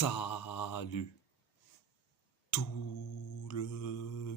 Salut tout le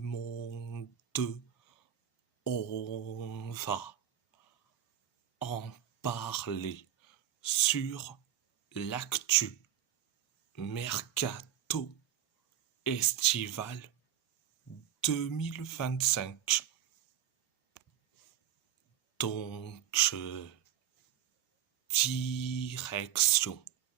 monde, on va en parler sur l'actu Mercato estival 2025. Donc,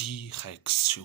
direction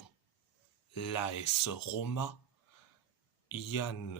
l'AS Roma, Jan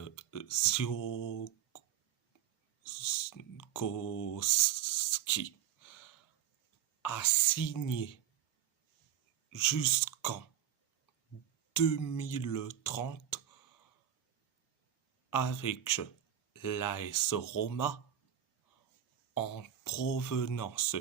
Ziołkowski a signé jusqu'en 2030 avec l'AS Roma en provenance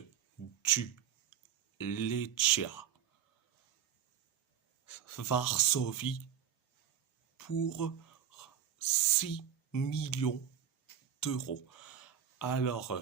du Legia Varsovie pour 6 millions d'euros. Alors,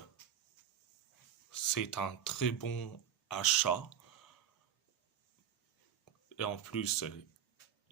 c'est un très bon achat. Et en plus,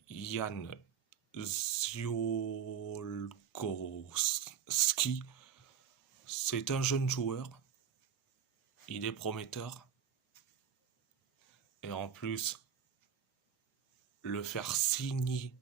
Jan Ziołkowski, c'est un jeune joueur. Il est prometteur. Et en plus, le faire signer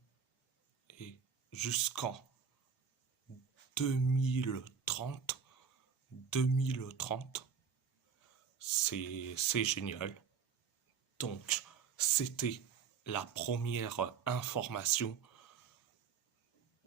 et jusqu'en 2030, c'est génial. Donc, c'était la première information.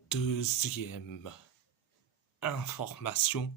Deuxième information,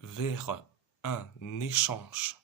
vers un échange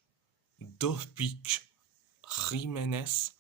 d'Ovbyk Jiménez,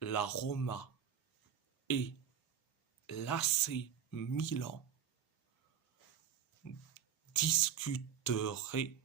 la Roma et l'AC Milan discuteraient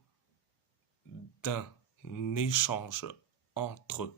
d'un échange entre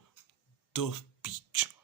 Dovbyk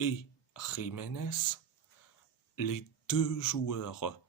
et Jiménez, les deux joueurs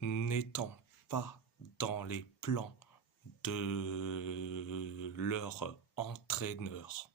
n'étant pas dans les plans de leur entraîneur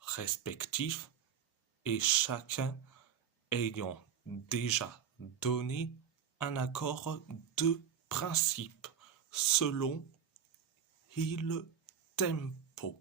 respectif et chacun ayant déjà donné un accord de principe selon il tempo.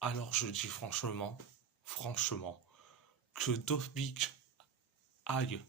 Alors je dis franchement, que Dovbyk aille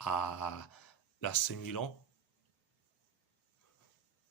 à l'AC Milan,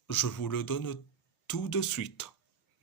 je vous le donne tout de suite.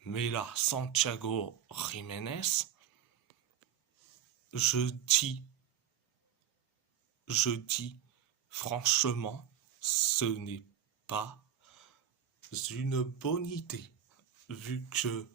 Mais là, Santiago Jiménez, je dis franchement, ce n'est pas une bonne idée, vu que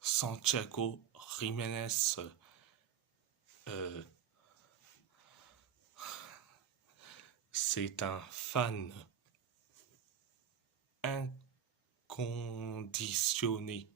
Santiago Jiménez c'est un fan inconditionné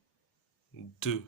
de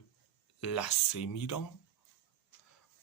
l'AC Milan.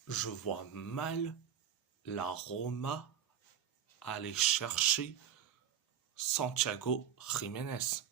Je vois mal la Roma aller chercher Santiago Jiménez.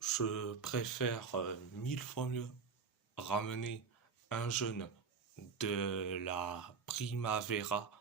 Je préfère 1000 fois mieux ramener un jeune de la Primavera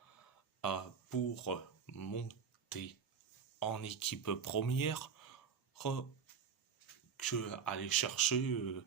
pour monter en équipe première que aller chercher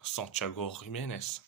Santiago Jiménez.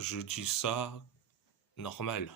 Je dis ça normal.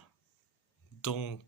Donc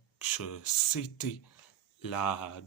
c'était la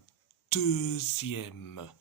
deuxième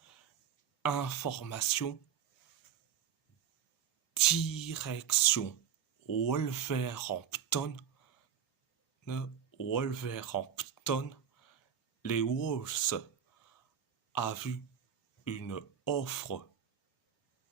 information. Direction Wolverhampton. Les Wolves a vu une offre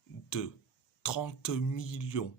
de 30 millions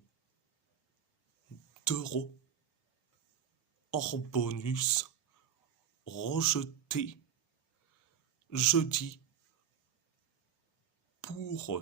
d'euros hors bonus rejetée jeudi pour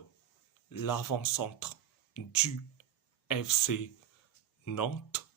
l'avant-centre du FC Nantes,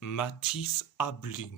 Mathis Ablin,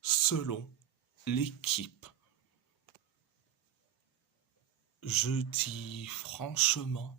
selon l'équipe. Je dis franchement,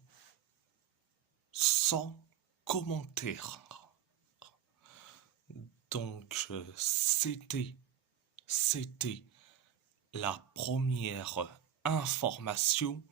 sans commentaire. Donc, c'était la première information.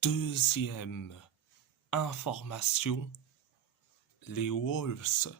Deuxième information, les Wolves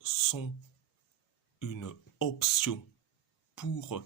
sont une option pour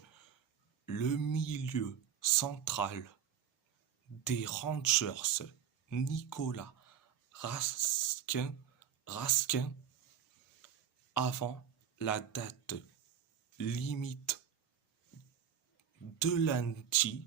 le milieu central des Rangers, Nicolas Raskin, avant la date limite de lundi.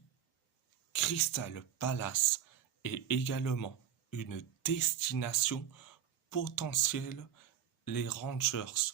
Crystal Palace est également une destination potentielle, les Rangers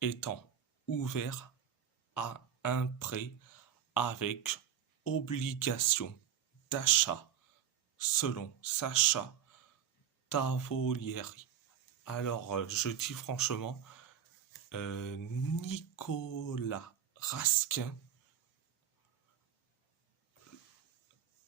étant ouverts à un prêt avec obligation d'achat selon Sacha Tavolieri. Alors, je dis franchement, Nicolas Raskin,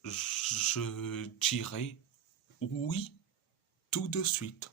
je dirais oui tout de suite.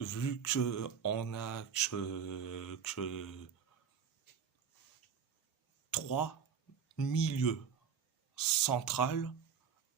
Vu que on a que trois milieux centrales,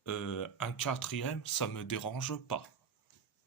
un quatrième, ça me dérange pas.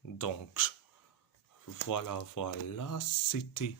Donc, voilà, c'était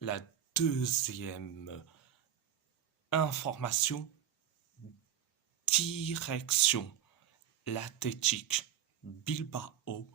la deuxième information. Direction l'Athletic Bilbao,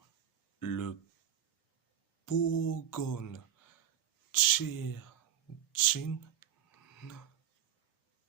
le Bogon Tchin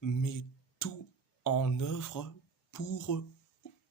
met tout en œuvre pour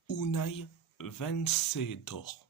Unai Vencedor.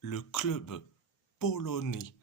Le club polonais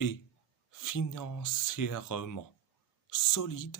est financièrement solide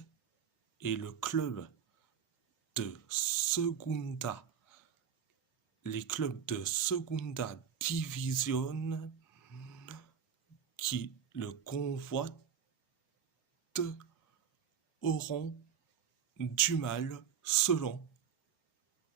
et le club de Segunda, les clubs de Segunda Division qui le convoitent auront du mal selon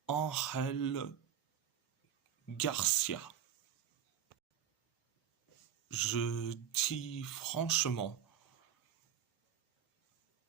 Angel Garcia. Je dis franchement,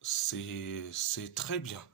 c'est très bien.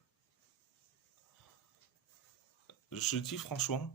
Je dis franchement,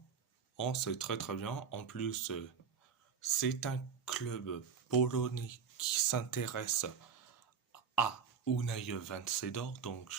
oh, c'est très très bien. En plus, c'est un club polonais qui s'intéresse à Unai Vencedor, donc,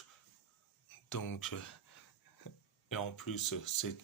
et en plus, c'est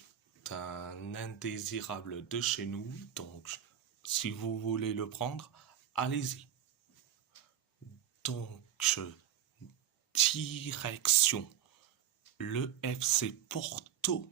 un indésirable de chez nous, donc, si vous voulez le prendre, allez-y. Donc, direction le FC Porto.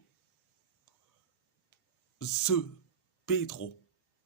The Pedro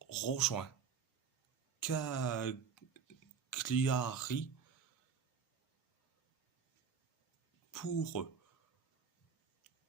rejoint Cagliari pour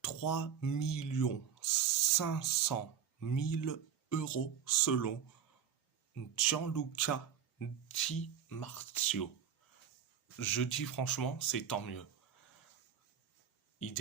3 500 000 € selon Gianluca Di Marzio. Je dis franchement, c'est tant mieux. Il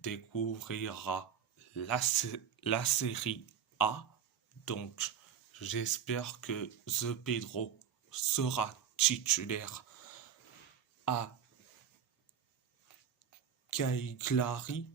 découvrira la série A, donc j'espère que The Pedro sera titulaire à Cagliari,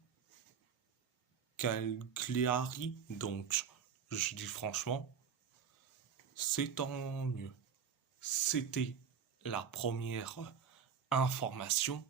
donc je dis franchement, c'est tant mieux. C'était la première information.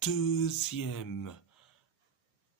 Deuxième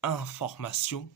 information,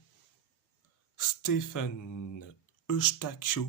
Stephen Eustachio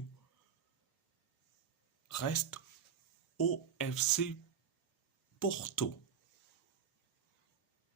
reste au FC Porto.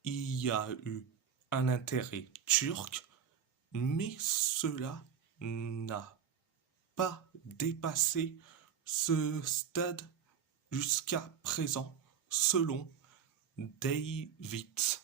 Il y a eu un intérêt turc, mais cela n'a pas dépassé ce stade jusqu'à présent, selon Davids.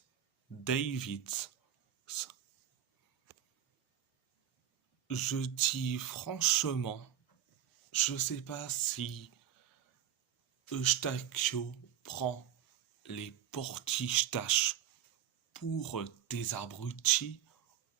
Je dis franchement, je sais pas si Eustachio prend les portiches pour des abrutis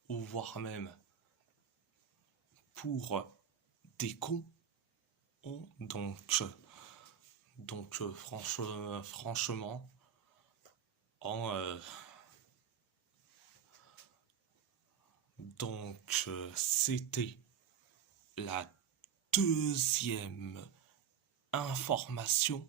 ou voire même pour des cons. Franchement, en, c'était la deuxième information.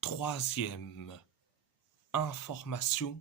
Troisième information,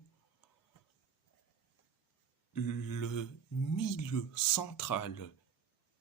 le milieu central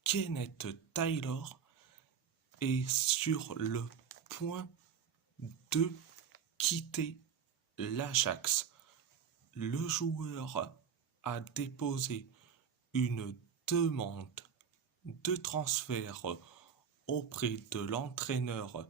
Kenneth Taylor est sur le point de quitter l'Ajax. Le joueur a déposé une demande de transfert auprès de l'entraîneur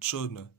John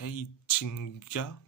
Heitinga.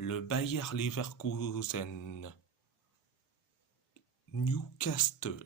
Le Bayer Leverkusen, Newcastle,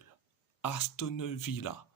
Aston Villa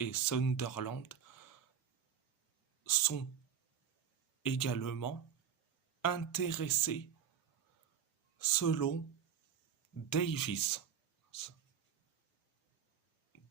et Sunderland sont également intéressés selon Davis.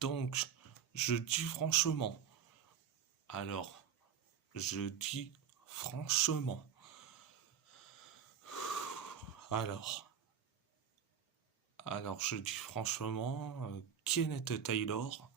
Donc, je dis franchement, alors, je dis franchement, alors je dis franchement, Kenneth Taylor,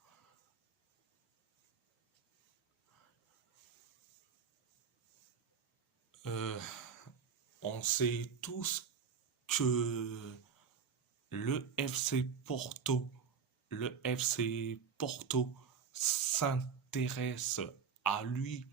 on sait tous que le FC Porto s'intéresse à lui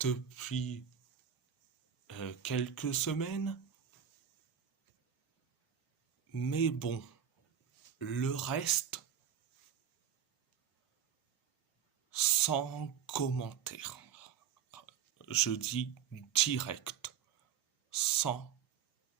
depuis quelques semaines. Mais bon, le reste, sans commentaire. Je dis direct, sans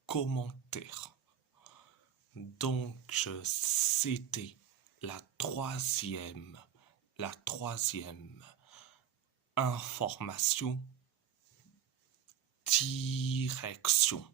commentaire. Donc, c'était la troisième information. Direction.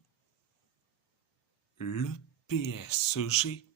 Le PSG,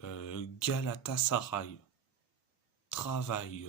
Galatasaray travaille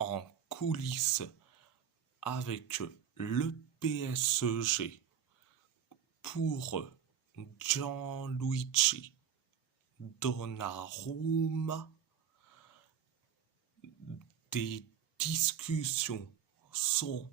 en coulisses avec le PSG pour Gianluigi Donnarumma. Des discussions sont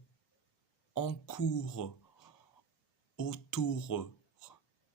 en cours autour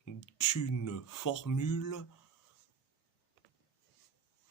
d'une formule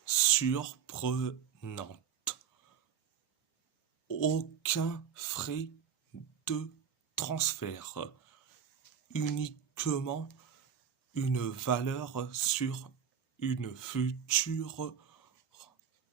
surprenante. Aucun frais de transfert, uniquement une valeur sur une future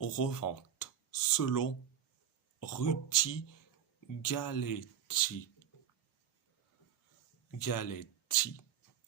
revente, selon Rudy Galetti.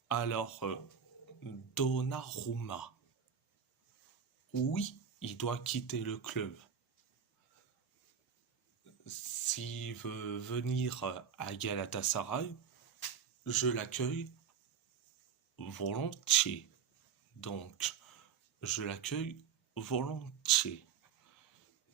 Alors, Donnarumma, oui, il doit quitter le club. S'il veut venir à Galatasaray, je l'accueille volontiers. Donc, je l'accueille volontiers.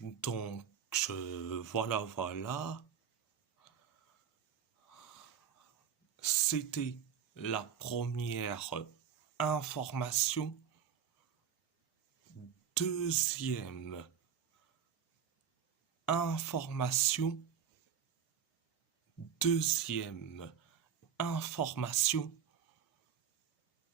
Donc, voilà. C'était la première information. Deuxième information.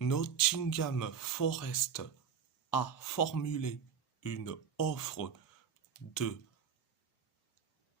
Nottingham Forest a formulé une offre de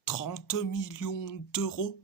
30 millions d'euros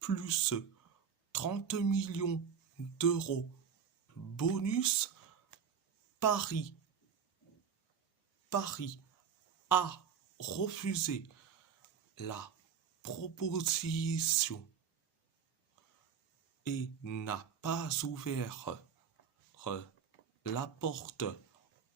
plus 30 millions d'euros bonus. Paris a refusé la proposition et n'a pas ouvert la porte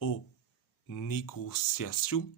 aux négociations,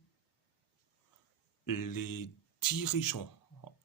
les dirigeants,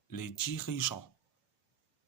les dirigeants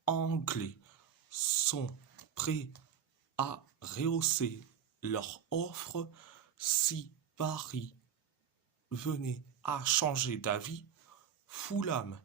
anglais sont prêts à rehausser leur offre si Paris venait à changer d'avis. Fulham,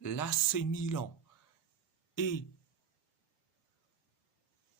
l'AC Milan et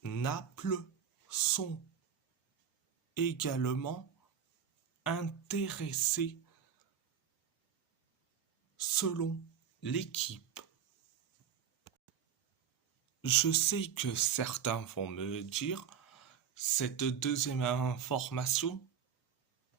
Naples sont également intéressés selon l'équipe. Je sais que certains vont me dire, cette deuxième information,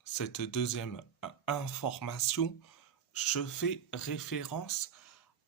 cette deuxième information, je fais référence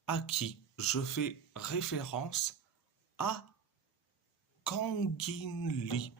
à qui? Je fais référence à Kang In Lee.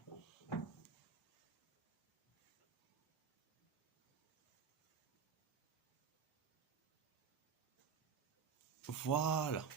Voilà.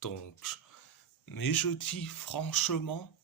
Donc, mais je dis franchement,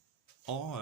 oh,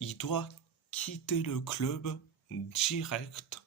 il doit quitter le club direct.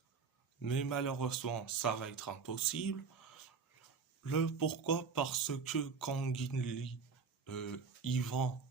Mais malheureusement, ça va être impossible. Le pourquoi? Parce que Kang In Lee, il vend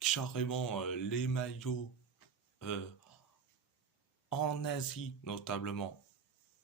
carrément les maillots euh, en Asie, notamment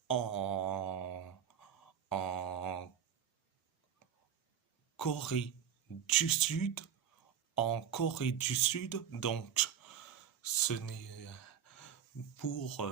en, en Corée du Sud. En Corée du Sud, donc ce n'est pour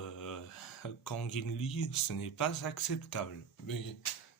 Kang In Lee, ce n'est pas acceptable. Mais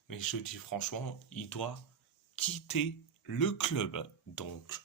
je dis franchement, il doit quitter le club. Donc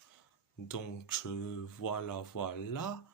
voilà, voilà.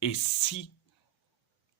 Et si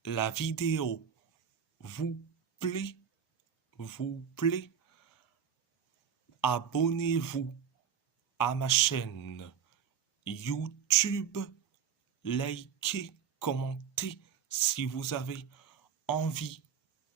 la vidéo vous plaît, vous plaît, abonnez-vous à ma chaîne YouTube, likez, commentez si vous avez envie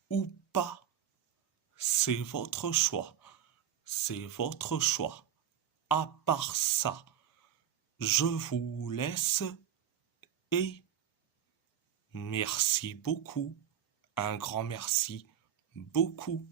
ou pas. C'est votre choix. C'est votre choix. À part ça, je vous laisse et merci beaucoup. Un grand merci beaucoup.